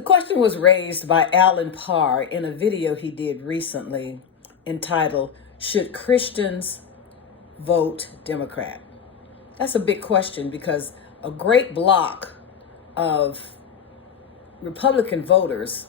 The question was raised by Alan Parr in a video he did recently entitled, "Should Christians Vote Democrat?" That's a big question because a great block of Republican voters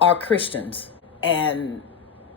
are Christians. And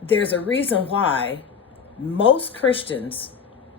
there's a reason why most Christians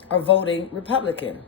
are voting Republican.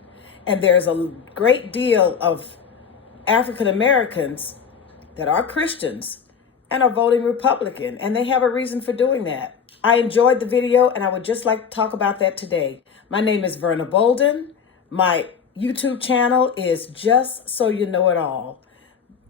And there's a great deal of African Americans that are Christians and are voting Republican, and they have a reason for doing that. I enjoyed the video, and I would just like to talk about that today. My name is Verna Bolden. My YouTube channel is Just So You Know It All.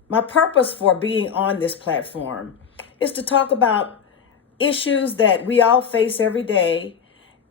My purpose for being on this platform is to talk about issues that we all face every day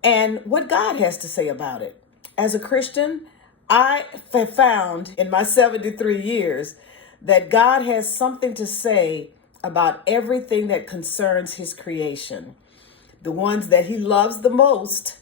and what God has to say about it. As a Christian, I have found in my 73 years that God has something to say about everything that concerns his creation. The ones that he loves the most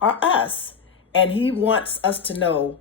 are us, and he wants us to know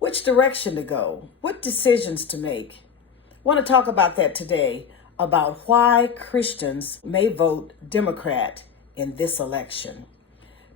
which direction to go, what decisions to make. I want to talk about that today, about why Christians may vote Democrat in this election.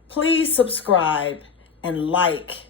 Please subscribe and like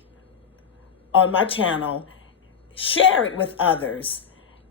on my channel, share it with others,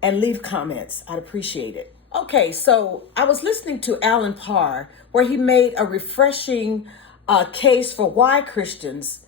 and leave comments. I'd appreciate it. Okay, so I was listening to Alan Parr where he made a refreshing case for why Christians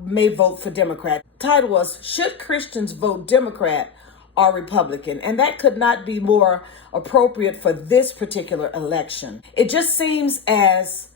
may vote for Democrat. The title was, "Should Christians Vote Democrat or Republican?" And that could not be more appropriate for this particular election. It just seems as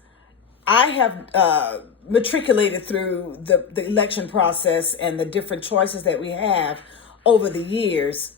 I have matriculated through the election process and the different choices that we have over the years.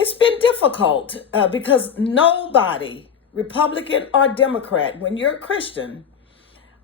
It's been difficult because nobody, Republican or Democrat, when you're a Christian,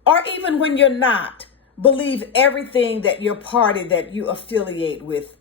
or even when you're not, believe everything that your party that you affiliate with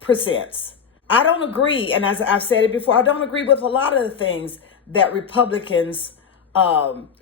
presents. I don't agree, and as I've said it before, I don't agree with a lot of the things that Republicans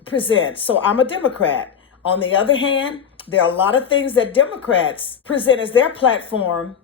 present. So I'm a Democrat. On the other hand, there are a lot of things that Democrats present as their platform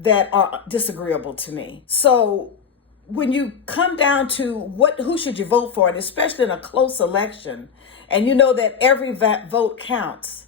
that are disagreeable to me. So when you come down to who should you vote for, and especially in a close election, and you know that every vote counts,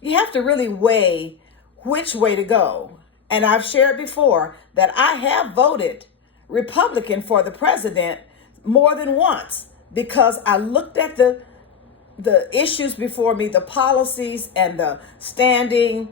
you have to really weigh which way to go. And I've shared before that I have voted Republican for the president more than once because I looked at the issues before me, the policies and the standing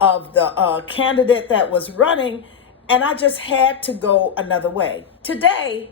of the candidate that was running, and I just had to go another way. Today,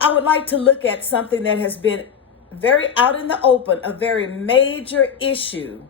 I would like to look at something that has been very out in the open, a very major issue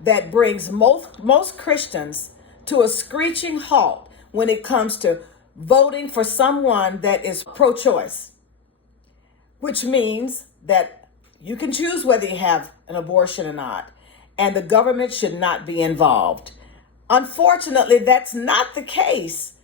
that brings most Christians to a screeching halt when it comes to voting for someone that is pro-choice, which means that you can choose whether you have an abortion or not, and the government should not be involved. Unfortunately, that's not the case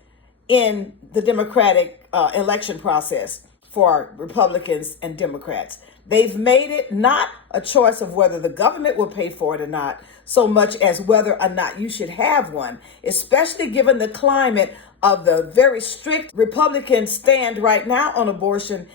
in the Democratic election process for Republicans and Democrats. They've made it not a choice of whether the government will pay for it or not, so much as whether or not you should have one, especially given the climate of the very strict Republican stand right now on abortion,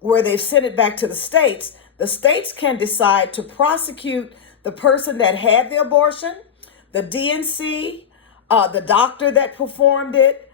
where they've sent it back to the states. The states can decide to prosecute the person that had the abortion, the DNC, the doctor that performed it,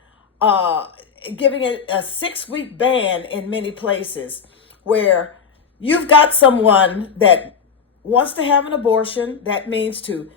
giving it a 6-week ban in many places, where you've got someone that wants to have an abortion. That means to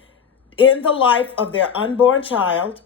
end the life of their unborn child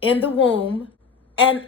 in the womb. And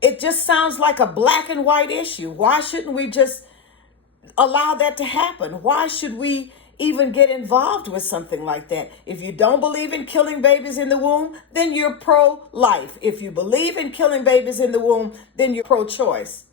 it just sounds like a black and white issue. Why shouldn't we just allow that to happen? Why should we even get involved with something like that? If you don't believe in killing babies in the womb, then you're pro-life. If you believe in killing babies in the womb, then you're pro-choice.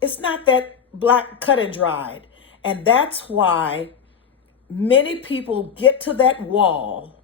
It's not that black cut and dried. And that's why many people get to that wall,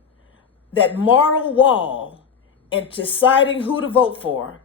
that moral wall, in deciding who to vote for.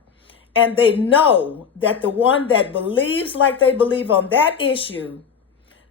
And they know that the one that believes like they believe on that issue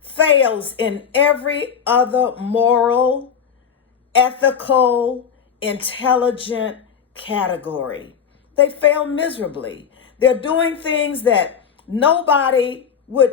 fails in every other moral, ethical, intelligent category. They fail miserably. They're doing things that nobody would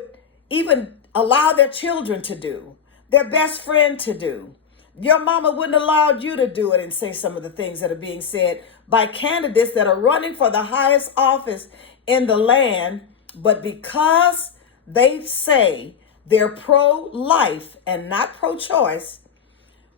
even allow their children to do, their best friend to do. Your mama wouldn't have allowed you to do it and say some of the things that are being said by candidates that are running for the highest office in the land. But because they say they're pro-life and not pro-choice,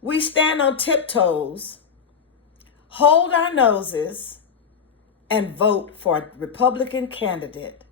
we stand on tiptoes, hold our noses, and vote for a Republican candidate.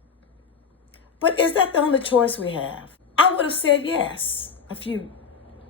But is that the only choice we have? I would have said yes a few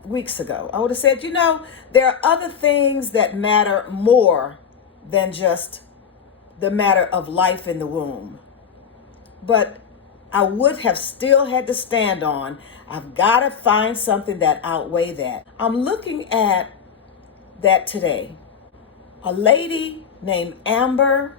weeks ago. I would have said, there are other things that matter more than just the matter of life in the womb. But I would have still had to stand on, I've got to find something that outweighs that. I'm looking at that today. A lady named Amber,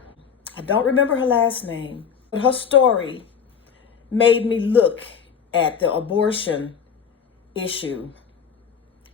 I don't remember her last name, but her story made me look at the abortion issue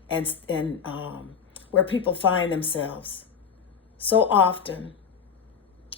and where people find themselves so often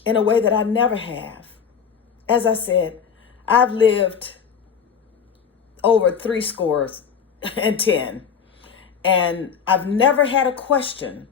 in a way that I never have. As I said, I've lived over 70, and I've never had a question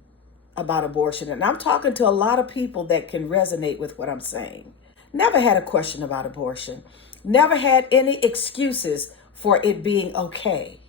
about abortion. And I'm talking to a lot of people that can resonate with what I'm saying. Never had a question about abortion. Never had any excuses for it being okay.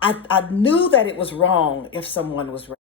I knew that it was wrong if someone was raped.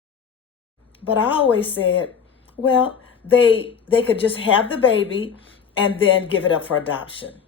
But I always said, well, they could just have the baby and then give it up for adoption.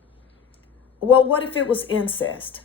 Well, what if it was incest?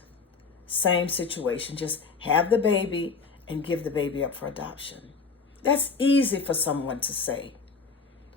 Same situation, just have the baby and give the baby up for adoption. That's easy for someone to say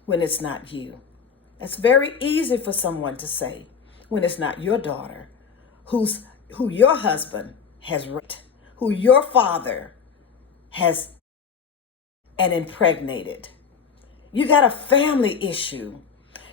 when it's not you. That's very easy for someone to say when it's not your daughter, who your husband has raped, who your father has and impregnated. You got a family issue.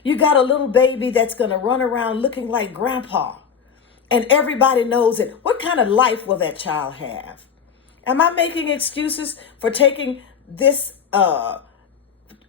You got a little baby that's going to run around looking like grandpa, and everybody knows it. What kind of life will that child have? Am I making excuses for taking this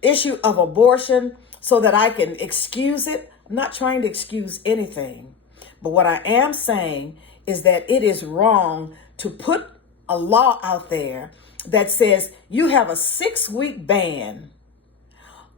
issue of abortion so that I can excuse it? I'm not trying to excuse anything. But what I am saying is that it is wrong to put a law out there that says you have a 6-week ban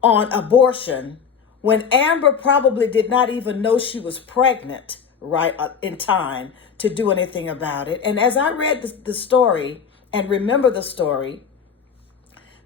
on abortion when Amber probably did not even know she was pregnant right in time to do anything about it. And as I read the story and remember the story,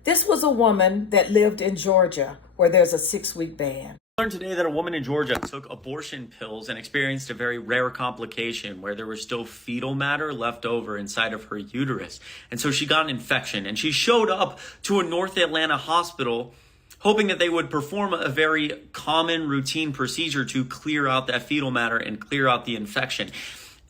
this was a woman that lived in Georgia where there's a 6-week ban. I learned today that a woman in Georgia took abortion pills and experienced a very rare complication where there was still fetal matter left over inside of her uterus. And so she got an infection, and she showed up to a North Atlanta hospital hoping that they would perform a very common routine procedure to clear out that fetal matter and clear out the infection.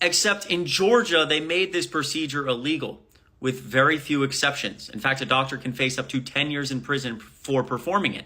Except in Georgia, they made this procedure illegal with very few exceptions. In fact, a doctor can face up to 10 years in prison for performing it.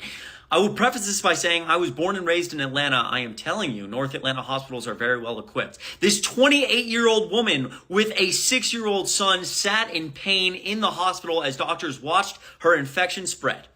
I would preface this by saying I was born and raised in Atlanta. I am telling you, North Atlanta hospitals are very well equipped. This 28-year-old woman with a 6-year-old son sat in pain in the hospital as doctors watched her infection spread.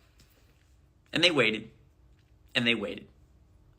And they waited, and they waited,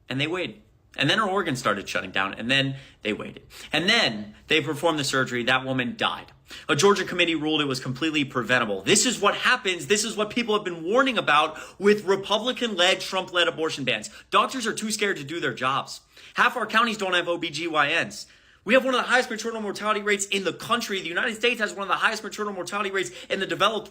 and they waited. And then her organs started shutting down, and then they waited. And then they performed the surgery. That woman died. A Georgia committee ruled it was completely preventable. This is what happens. This is what people have been warning about with Republican-led, Trump-led abortion bans. Doctors are too scared to do their jobs. Half our counties don't have OBGYNs. We have one of the highest maternal mortality rates in the country. The United States has one of the highest maternal mortality rates in the developed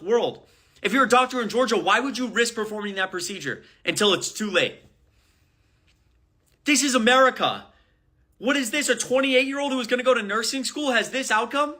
world. If you're a doctor in Georgia, why would you risk performing that procedure until it's too late? This is America. What is this? A 28-year-old who is going to go to nursing school has this outcome?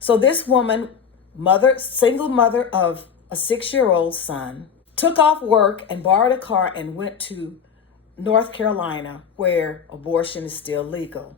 So this woman, single mother of a 6-year-old son, took off work and borrowed a car and went to North Carolina, where abortion is still legal,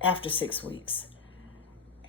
after 6 weeks.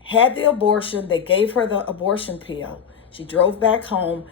Had the abortion, they gave her the abortion pill. She drove back home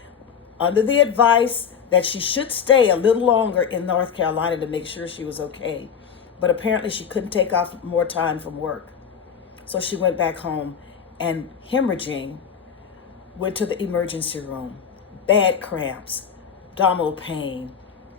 under the advice that she should stay a little longer in North Carolina to make sure she was okay. But apparently she couldn't take off more time from work. So she went back home, and hemorrhaging, went to the emergency room, bad cramps, abdominal pain,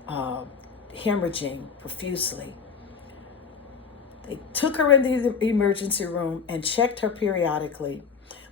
hemorrhaging profusely. They took her into the emergency room and checked her periodically.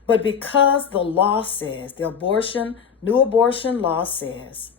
But because the law says, new abortion law says,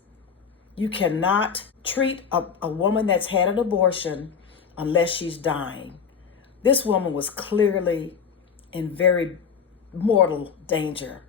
you cannot treat a woman that's had an abortion unless she's dying. This woman was clearly in very mortal danger.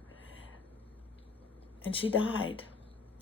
And she died,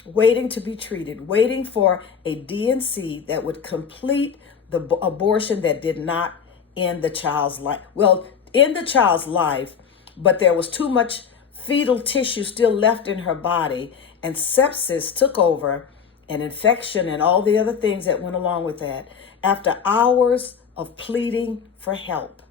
waiting to be treated, waiting for a D&C that would complete the abortion that did not end the child's life. Well, end the child's life, but there was too much fetal tissue still left in her body, and sepsis took over, and infection and all the other things that went along with that. After hours of pleading for help,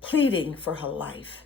pleading for her life,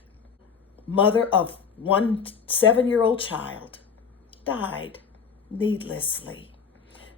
mother of one 7-year-old child died needlessly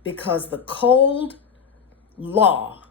because the cold law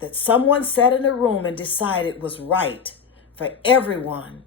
that someone sat in a room and decided was right for everyone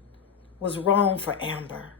was wrong for Amber.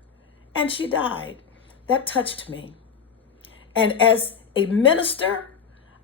And she died. That touched me. And as a minister,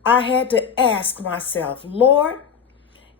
I had to ask myself, Lord,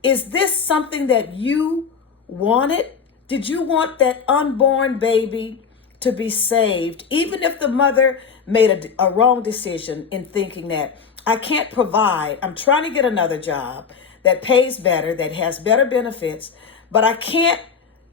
is this something that you wanted? Did you want that unborn baby to be saved, even if the mother made a wrong decision in thinking that I can't provide, I'm trying to get another job that pays better, that has better benefits, but I can't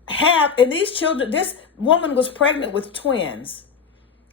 have, and these children, this woman was pregnant with twins.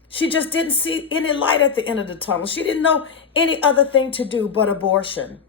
She just didn't see any light at the end of the tunnel. She didn't know any other thing to do but abortion.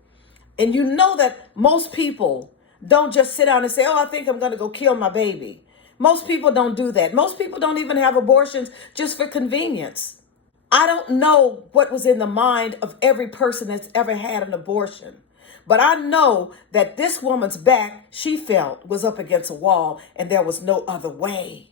And you know that most people don't just sit down and say, oh, I think I'm going to go kill my baby. Most people don't do that. Most people don't even have abortions just for convenience. I don't know what was in the mind of every person that's ever had an abortion. But I know that this woman's back, she felt, was up against a wall, and there was no other way.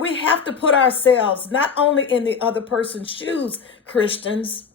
We have to put ourselves not only in the other person's shoes, Christians,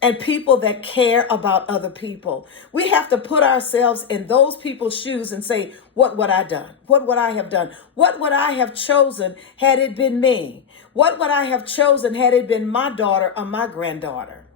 and people that care about other people. We have to put ourselves in those people's shoes and say, what would I done? What would I have done? What would I have chosen had it been me? What would I have chosen had it been my daughter or my granddaughter?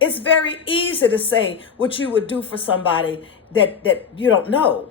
It's very easy to say what you would do for somebody that you don't know.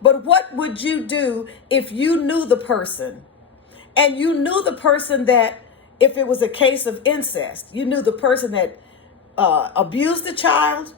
But what would you do if you knew the person, and you knew the person that, if it was a case of incest, you knew the person that abused the child,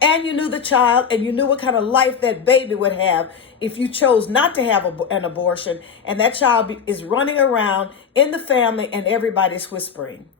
and you knew the child, and you knew what kind of life that baby would have if you chose not to have an abortion, and that child is running around in the family and everybody's whispering.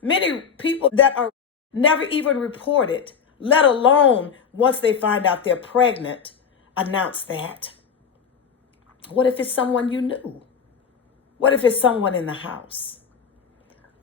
Many people that are never even reported, let alone once they find out they're pregnant, announce that. What if it's someone you knew? What if it's someone in the house?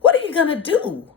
What are you going to do?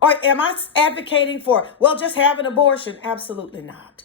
Or am I advocating for, well, just have an abortion? Absolutely not.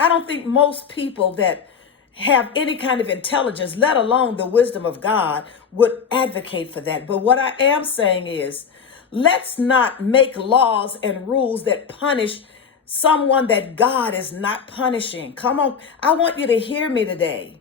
I don't think most people that have any kind of intelligence, let alone the wisdom of God, would advocate for that. But what I am saying is, let's not make laws and rules that punish someone that God is not punishing. Come on, I want you to hear me today.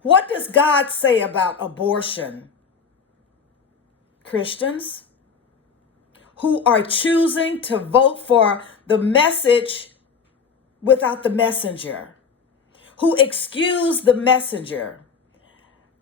What does God say about abortion? Christians who are choosing to vote for the message without the messenger, who excuse the messenger.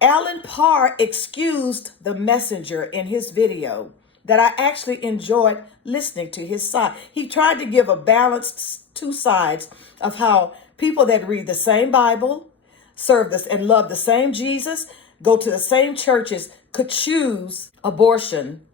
Alan Parr excused the messenger in his video that I actually enjoyed listening to his side. He tried to give a balanced two sides of how people that read the same Bible, serve this and love the same Jesus, go to the same churches, could choose abortion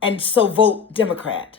and so vote Democrat.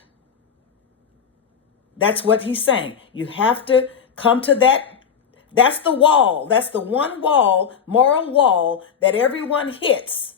That's what he's saying. You have to come to that. That's the wall. That's the one wall, moral wall, that everyone hits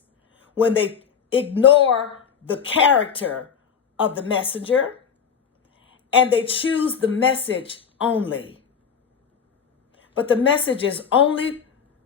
when they ignore the character of the messenger and they choose the message only. But the message is only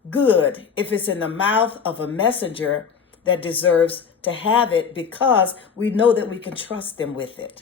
good if it's in the mouth of a messenger that deserves to have it, because we know that we can trust them with it.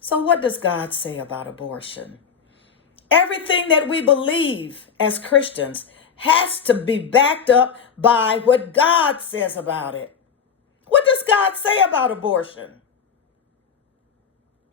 So what does God say about abortion? Everything that we believe as Christians, has to be backed up by what God says about it. What does God say about abortion?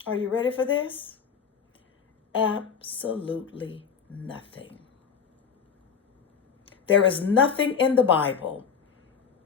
Are you ready for this? Absolutely nothing. There is nothing in the Bible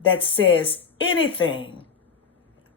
that says anything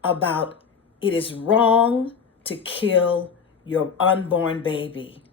about it is wrong to kill your unborn baby.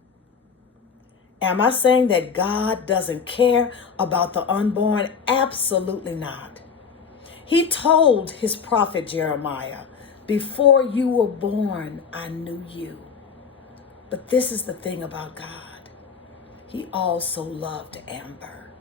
Am I saying that God doesn't care about the unborn? Absolutely not. He told his prophet Jeremiah, before you were born, I knew you. But this is the thing about God. He also loved Amber.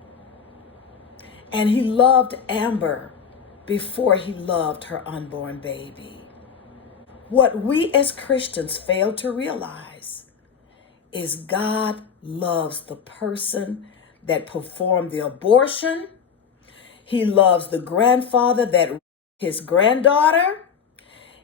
And he loved Amber before he loved her unborn baby. What we as Christians fail to realize is God loves the person that performed the abortion. He loves the grandfather that raped his granddaughter.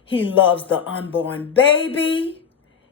He loves the unborn baby.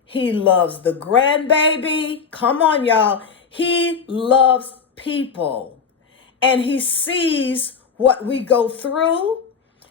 He loves the grandbaby. Come on, y'all. He loves people. And he sees what we go through.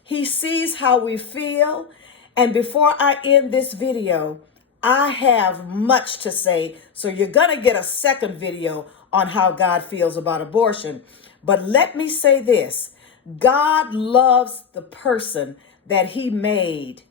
He sees how we feel. And before I end this video, I have much to say. So you're going to get a second video on how God feels about abortion. But let me say this. God loves the person that he made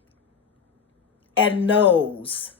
and knows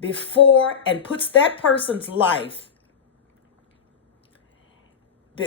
before and puts that person's life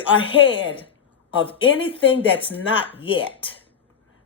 ahead of anything that's not yet.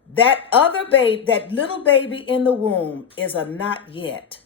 That other baby, that little baby in the womb is a not yet.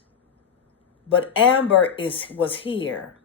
But Amber was here.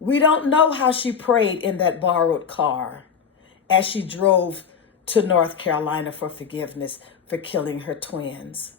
We don't know how she prayed in that borrowed car as she drove to North Carolina for forgiveness for killing her twins.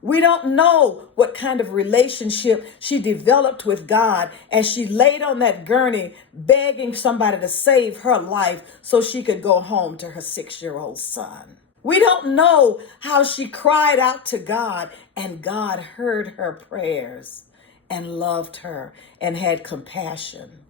We don't know what kind of relationship she developed with God as she laid on that gurney begging somebody to save her life so she could go home to her 6-year-old son. We don't know how she cried out to God and God heard her prayers and loved her and had compassion.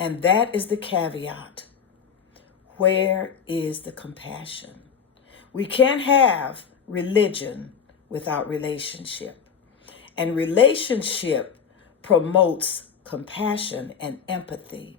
And that is the caveat. Where is the compassion? We can't have religion without relationship. And relationship promotes compassion and empathy.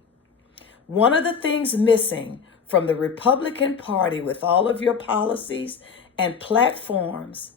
One of the things missing from the Republican Party with all of your policies and platforms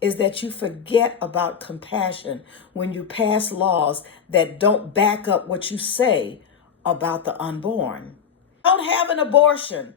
is that you forget about compassion when you pass laws that don't back up what you say about the unborn. Don't have an abortion,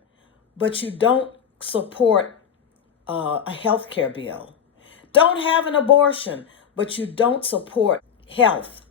but you don't support a health care bill. Don't have an abortion, but you don't support health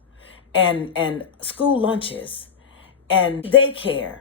and school lunches and daycare.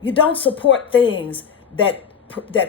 You don't support things that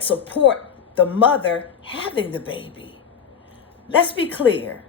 support the mother having the baby. Let's be clear.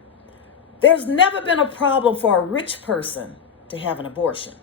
There's never been a problem for a rich person to have an abortion.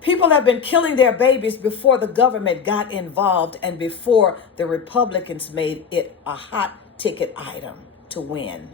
People have been killing their babies before the government got involved and before the Republicans made it a hot ticket item to win.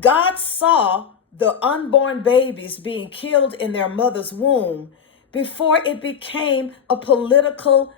God saw the unborn babies being killed in their mother's womb before it became a political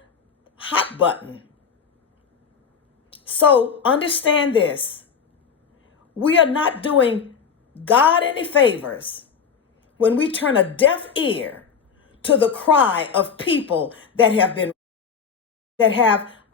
hot button. So understand this. We are not doing God any favors when we turn a deaf ear to the cry of people that have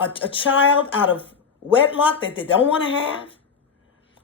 a child out of wedlock that they don't want to have.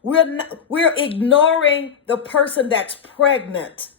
We're ignoring the person that's pregnant.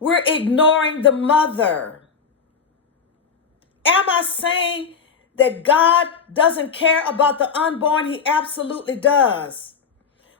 We're ignoring the mother. Am I saying that God doesn't care about the unborn? He absolutely does.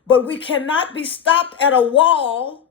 But we cannot be stopped at a wall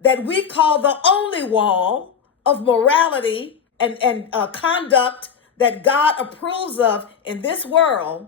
that we call the only wall of morality and conduct that God approves of in this world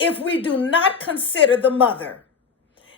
if we do not consider the mother,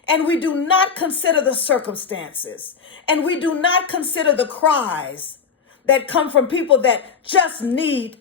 and we do not consider the circumstances, and we do not consider the cries that come from people that just need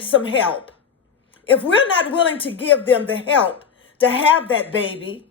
some help. If we're not willing to give them the help to have that baby,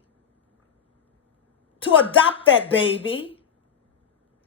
to adopt that baby,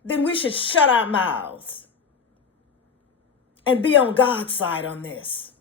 then we should shut our mouths and be on God's side on this.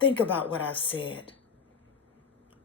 Think about what I've said.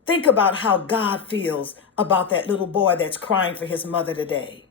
Think about how God feels about that little boy that's crying for his mother today.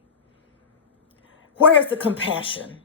Where's the compassion?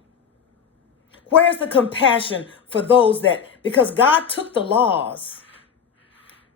Where's the compassion for those that, because God took the laws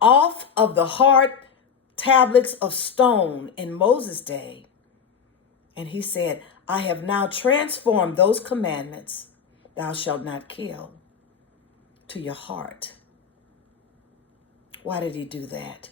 off of the hard tablets of stone in Moses' day, and he said, I have now transformed those commandments, thou shalt not kill, to your heart. Why did he do that?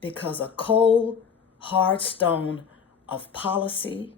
Because a cold, hard stone of policy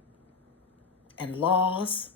and laws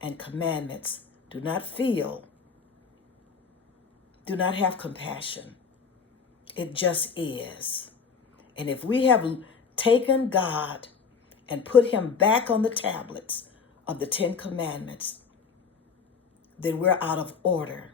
and commandments do not feel, do not have compassion. It just is. And if we have taken God and put him back on the tablets of the 10 Commandments, then we're out of order.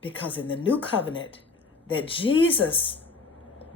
Because in the new covenant that Jesus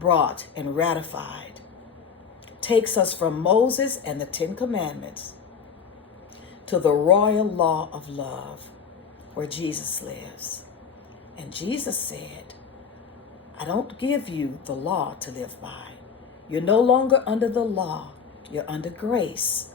brought and ratified takes us from Moses and the 10 Commandments to the royal law of love where Jesus lives. And Jesus said, I don't give you the law to live by. You're no longer under the law. You're under grace.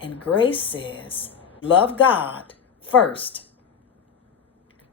And grace says, love God first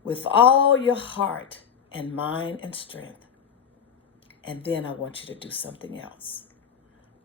with all your heart and mind and strength. And then I want you to do something else.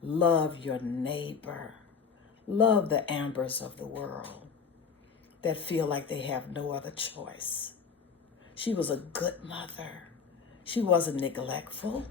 Love your neighbor. Love the Ambers of the world that feel like they have no other choice. She was a good mother. She wasn't neglectful.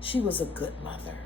She was a good mother.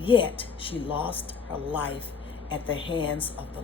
Yet she lost her life at the hands of the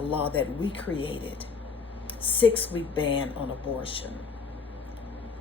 law that we created. 6-week ban on abortion.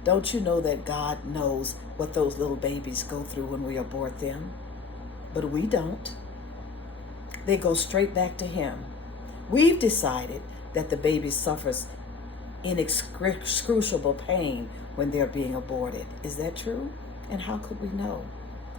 Don't you know that God knows what those little babies go through when we abort them? But we don't. They go straight back to him. We've decided that the baby suffers inexcruciable pain when they're being aborted. Is that true? And how could we know?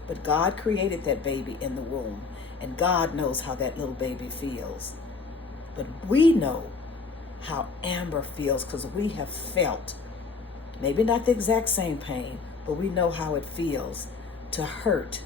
But God created that baby in the womb, and God knows how that little baby feels. But we know how Amber feels because we have felt, maybe not the exact same pain, but we know how it feels to hurt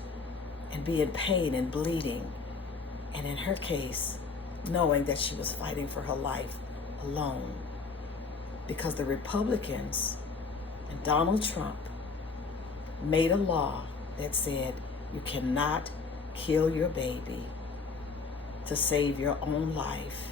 and be in pain and bleeding. And in her case, knowing that she was fighting for her life alone. Because the Republicans and Donald Trump made a law that said you cannot kill your baby to save your own life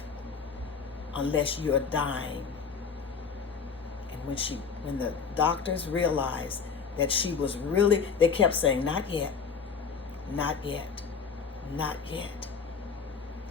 unless you're dying. And when the doctors realized that she was really, they kept saying, not yet, not yet, not yet.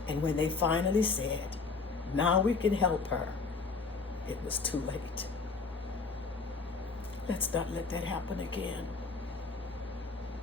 And when they finally said, now we can help her, it was too late. Let's not let that happen again.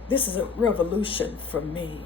This is a revolution for me.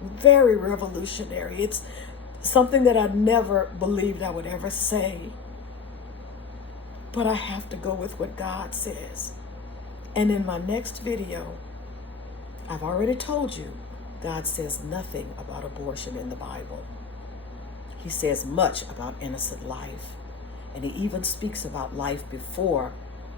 Very revolutionary. It's something that I never believed I would ever say. But I have to go with what God says. And in my next video, I've already told you, God says nothing about abortion in the Bible. He says much about innocent life. And he even speaks about life before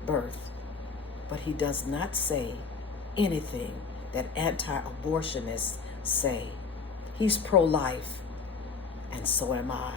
birth. But he does not say anything that anti-abortionists say. He's pro-life, and so am I,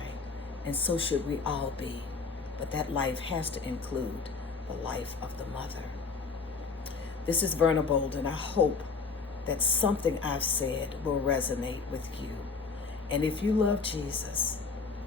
and so should we all be. But that life has to include the life of the mother. This is Verna Bolden. I hope that something I've said will resonate with you. And if you love Jesus,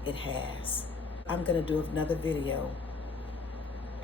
it has. I'm going to do another video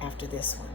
after this one.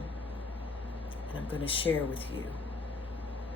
And I'm going to share with you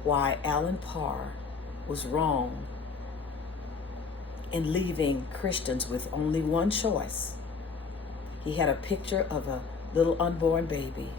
why Alan Parr was wrong in leaving Christians with only one choice. He had a picture of a little unborn baby,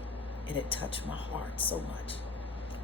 and it touched my heart so much.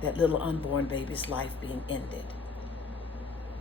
That little unborn baby's life being ended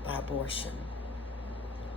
by abortion.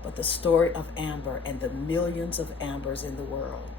But the story of Amber and the millions of Ambers in the world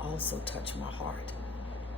also touched my heart.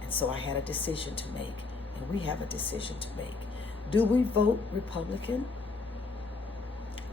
And so I had a decision to make, and we have a decision to make. Do we vote Republican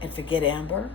and forget Amber?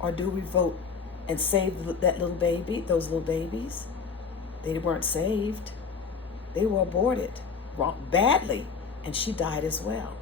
Or do we vote and save that little baby, those little babies? They weren't saved. They were aborted badly, and she died as well.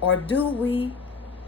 Or do we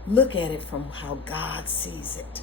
look at it from how God sees it?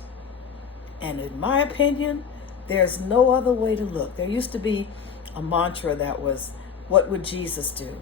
And in my opinion, there's no other way to look. There used to be a mantra that was, what would Jesus do?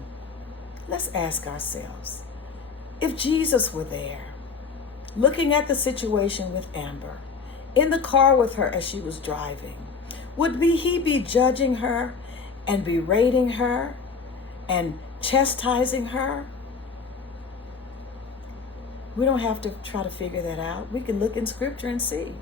Let's ask ourselves, if Jesus were there, looking at the situation with Amber, in the car with her as she was driving, would he be judging her and berating her and chastising her? We don't have to try to figure that out. We can look in scripture and see.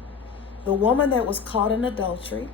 The woman that was caught in adultery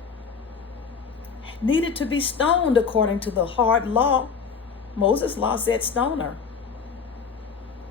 needed to be stoned according to the hard law. Moses' law said stone her.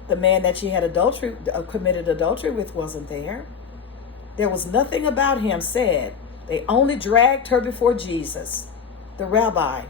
The man that she had committed adultery with wasn't there. There was nothing about him said. They only dragged her before Jesus, the rabbi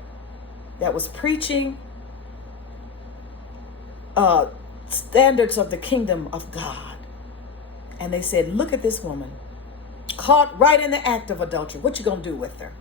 that was preaching standards of the kingdom of God. And they said, look at this woman, caught right in the act of adultery. What you gonna do with her?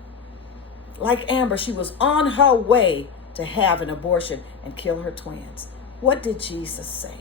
Like Amber, she was on her way to have an abortion and kill her twins. What did Jesus say?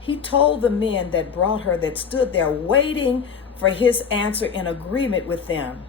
He told the men that brought her, that stood there waiting for his answer in agreement with them,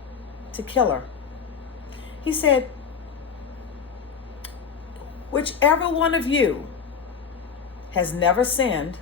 to kill her. He said, whichever one of you has never sinned,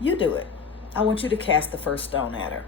you do it. I want you to cast the first stone at her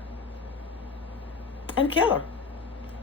and kill her.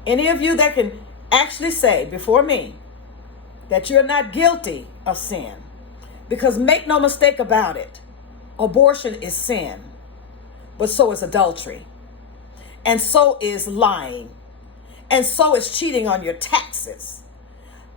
Any of you that can actually say before me that you're not guilty of sin, because make no mistake about it, abortion is sin, but so is adultery, and so is lying, and so is cheating on your taxes.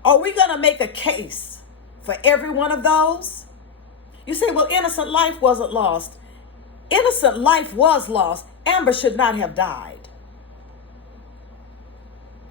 Are we going to make a case for every one of those? You say, well, innocent life wasn't lost. Innocent life was lost. Amber should not have died.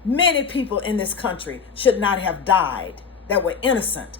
Many people in this country should not have died that were innocent,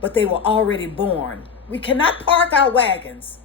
but they were already born. We cannot park our wagons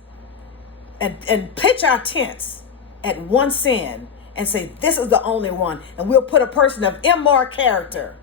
and pitch our tents at one sin and say, this is the only one. And we'll put a person of immoral character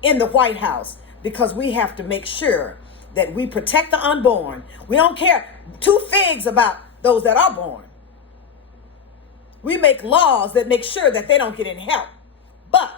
in the White House because we have to make sure that we protect the unborn. We don't care two figs about those that are born. We make laws that make sure that they don't get any help. But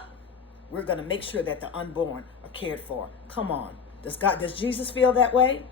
we're going to make sure that the unborn are cared for. Come on. Does Jesus feel that way?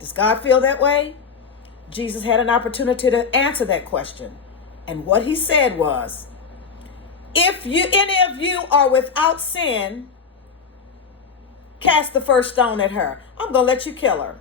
Does God feel that way? Jesus had an opportunity to answer that question. And what he said was, if any of you are without sin, cast the first stone at her. I'm going to let you kill her.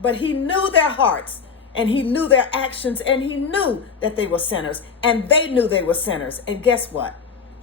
But he knew their hearts, and he knew their actions, and he knew that they were sinners, and they knew they were sinners. And guess what?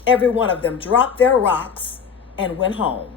Every one of them dropped their rocks and went home.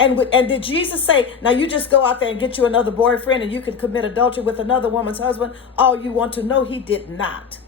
And did Jesus say, now you just go out there and get you another boyfriend and you can commit adultery with another woman's husband? All you want to know, he did not.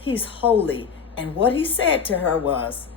He's holy. And what he said to her was,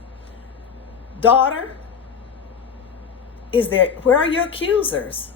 daughter, where are your accusers?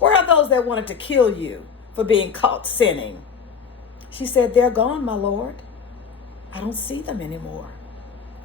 Where are those that wanted to kill you for being caught sinning? She said, they're gone, my Lord. I don't see them anymore.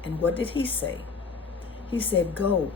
And what did he say? He said, go.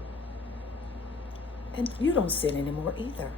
And you don't sin anymore either.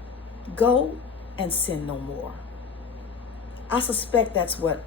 Go and sin no more. I suspect that's what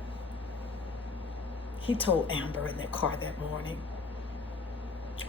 he told Amber in that car that morning.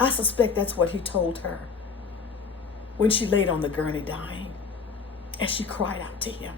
I suspect that's what he told her when she laid on the gurney dying, as she cried out to him.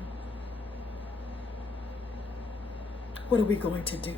What are we going to do?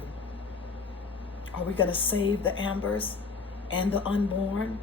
Are we going to save the Ambers and the unborn?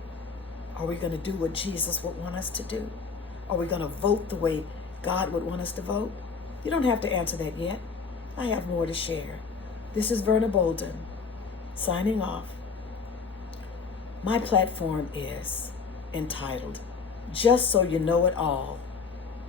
Are we going to do what Jesus would want us to do? Are we going to vote the way God would want us to vote? You don't have to answer that yet. I have more to share. This is Verna Bolden, signing off. My platform is entitled, Just So You Know It All.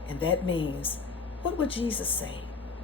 And that means, what would Jesus say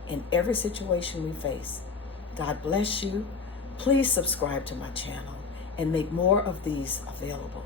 in every situation we face? God bless you. Please subscribe to my channel and make more of these available.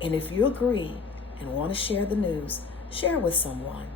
And if you agree and want to share the news, share with someone,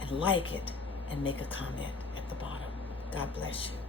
and like it, and make a comment at the bottom. God bless you.